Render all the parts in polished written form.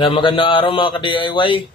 Yan, magandang araw mga ka-DIY.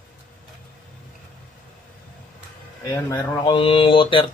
Ayan, mayroon akong water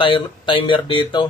timer dito.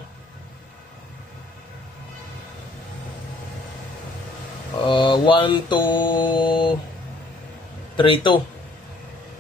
1232.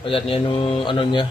Ayan, yan yung ano niya.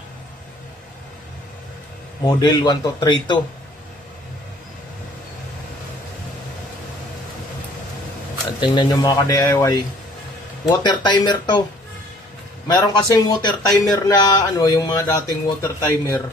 Model 1232. At tingnan nyo mga ka-DIY. Water timer to. Mayroon kasing water timer na ano, yung mga dating water timer.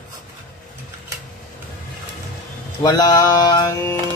Walang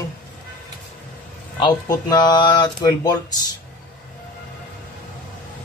output na 12 volts.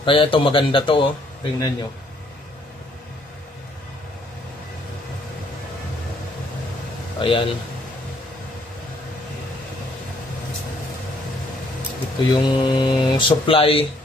Kaya ito maganda to, oh. Tingnan nyo. Ayan. Ito yung supply.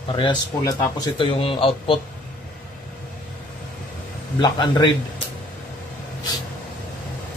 Parehas pula, tapos ito yung output. Black and red.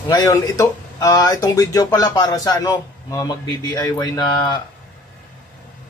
Ngayon, itong video pala para sa ano, mga mag-DIY na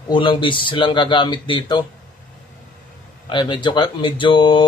unang beses silang gagamit dito. Ay medyo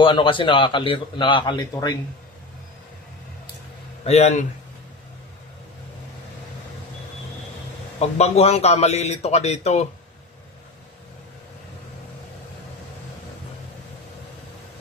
ano kasi nakakalito rin. Ayan. Pag baguhan ka, malilito ka dito.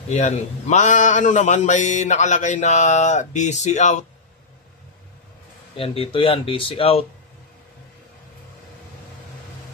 Ayan. Ano naman, may nakalagay na DC out. Yan, dito yan, DC out.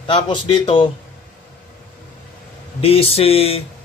Tapos dito, DC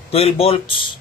12 volts.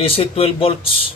DC 12 volts.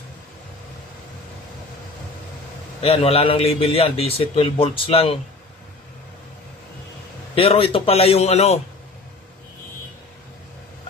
Ayan, wala nang label yan. DC 12 volts lang. Pero ito pala yung ano,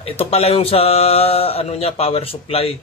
ito pala yung sa ano niya, power supply.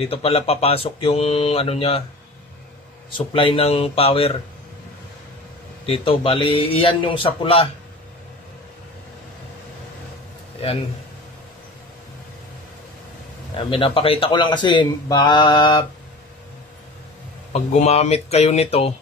Dito pala papasok yung ano niya, supply ng power. Dito, bali iyan yung sa pula. Ayan. Minapakita ko lang kasi baka pag gumamit kayo nito,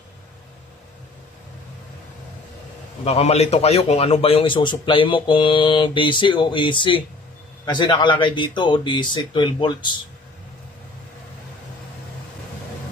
baka malito kayo kung ano ba yung isusupply mo, kung DC o AC. Kasi nakalagay dito, DC 12 volts.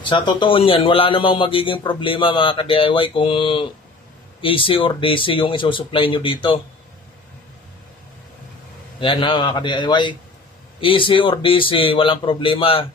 Sa totoo niyan, wala namang magiging problema mga ka-DIY kung AC or DC yung isusupply nyo dito. Ayan na mga ka-DIY. AC or DC, walang problema.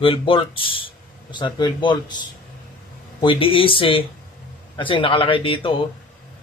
12 volts. Basta 12 volts. Pwede AC. Kasi nakalagay dito,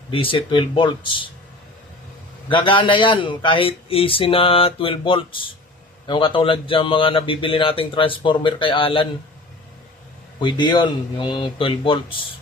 DC 12 volts. Gagana yan kahit AC na 12 volts. Yung katulad dyan mga nabibili nating transformer kay Alan. Pwede yun, yung 12 volts.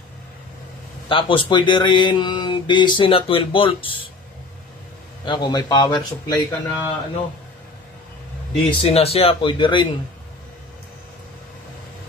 Tapos pwede rin DC na 12 volts. Ayan, kung may power supply ka na ano, DC na siya, pwede rin.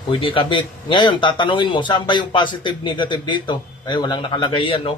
Pwede kabit. Ngayon, tatanungin mo, saan ba yung positive, negative dito? Ay, walang nakalagay yan, no?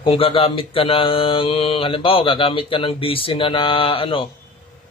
Kung gagamit ka ng, halimbawa, gagamit ka ng DC na ano,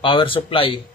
power supply,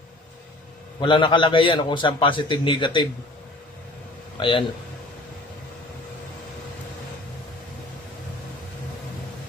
wala nakalagay yan kung saan positive, negative. Ayan.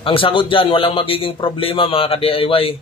Ang sagot dyan, walang magiging problema mga ka-DIY.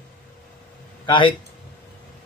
Kahit,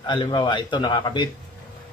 halimbawa, ito nakakabit.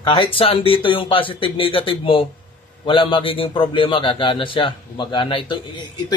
Kahit saan dito yung positive, negative mo, walang magiging problema, gagana siya, gumagana. Ito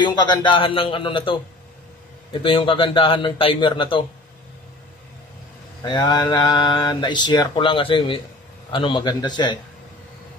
yung kagandahan ng ano na to. Ito yung kagandahan ng timer na to. Kaya na-share ko lang kasi ano, maganda siya eh.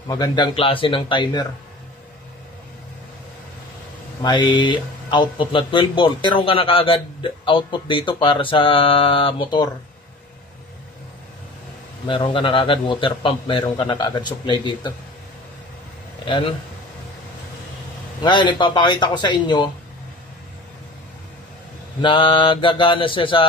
Magandang klase ng timer. May output na 12 volt. Meron ka na kaagad output dito para sa motor. Meron ka na kaagad water pump, meron ka na kaagad supply dito. Ayan. Ngayon, ipapakita ko sa inyo na gagana siya sa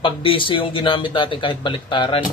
pag-DC yung ginamit natin kahit baliktaran.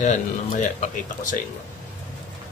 Ayan, mamaya ipakita ko sa inyo.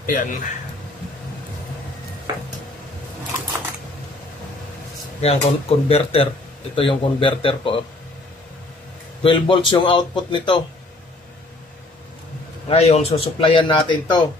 Ayan. Ayan, converter. Ito yung converter ko. 12 volts yung output nito. Ngayon, susuplayan natin to.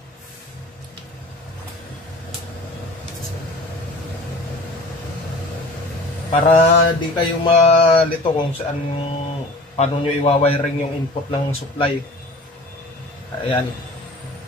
Para di kayo malito kung saan, paano nyo iwawiring yung input ng supply. Ayan.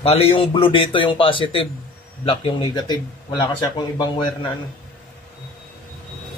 Bali yung blue dito yung positive, black yung negative. Wala kasi akong ibang wire na ano.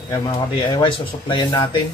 Kaya mga DIY, susuplayan natin.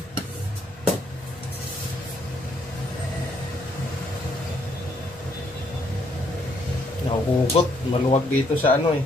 Nahuhugot, maluwag dito sa ano eh.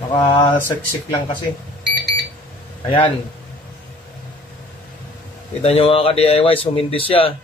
Nakasaksik lang kasi. Ayan. Kita nyo mga ka-DIY, sumindi siya.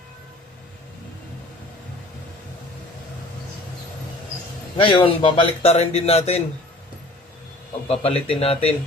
Ngayon, babaliktarin din natin. Pagpapalitin natin.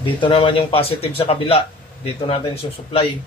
Dito naman yung positive sa kabila. Dito natin susupply.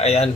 Ayan.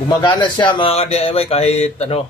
Gumagana siya mga ka-DIY kahit ano,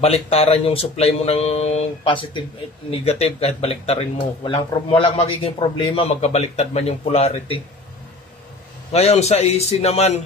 baliktaran yung supply mo ng positive negative, kahit baliktarin mo. Walang magiging problema magkabaliktad man yung polarity. Ngayon sa AC naman,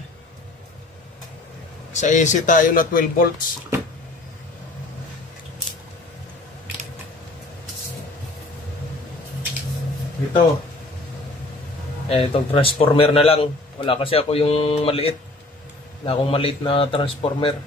sa AC tayo na 12 volts. Ito. Itong transformer na lang. Wala kasi ako yung maliit. Wala akong maliit na transformer.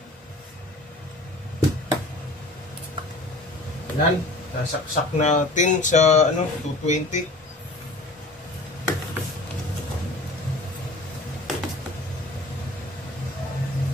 Yan, sasaksak natin sa ano, 220.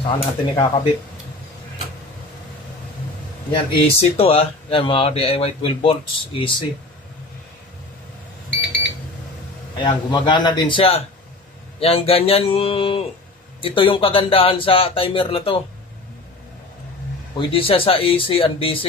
Saka natin ikakabit. Yan, AC to ha. Yan mga DIY, 12 volts, AC. Ayan, gumagana din siya. Yan, ganyan. Ito yung kagandahan sa timer na to. Pwede siya sa AC and DC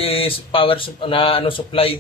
power na ano supply.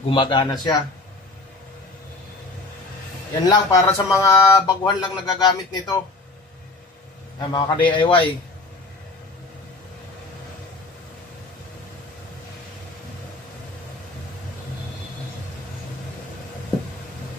Gumagana siya. Yan lang para sa mga baguhan lang nagagamit nito. Yan mga ka-DIY.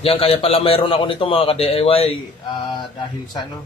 Yan, kaya pala mayroon ako nito mga ka-DIY dahil sa ano,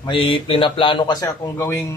may plano kasi akong gawing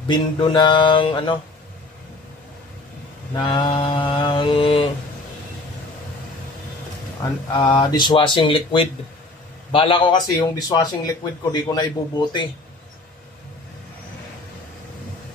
bindo ng ano, ng dishwashing liquid. Bala ko kasi yung dishwashing liquid ko di ko na ibubuti.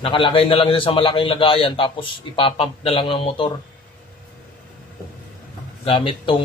Nakalagay na lang siya sa malaking lagayan tapos ipapump na lang ng motor. Gamit tong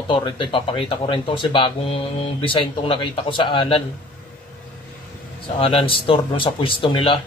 motor, ito ipapakita ko rin to kasi bagong design tong nakita ko sa Alan. Sa Alan store doon sa pwesto nila.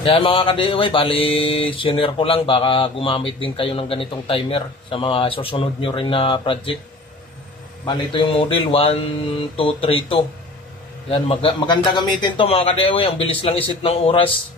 Kaya mga ka-DIY, bali share ko lang, baka gumamit din kayo ng ganitong timer sa mga susunod nyo rin na project. Bali ito yung model 1232. Yan, maganda gamitin to mga ka-DIY, ang bilis lang isit ng oras.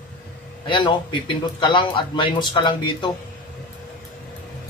Ayan o, pipindot ka lang, add minus ka lang dito.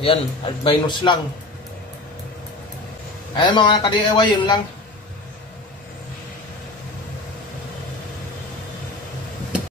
Ayan, add minus lang. Ayan mga ka-DIY, yun lang.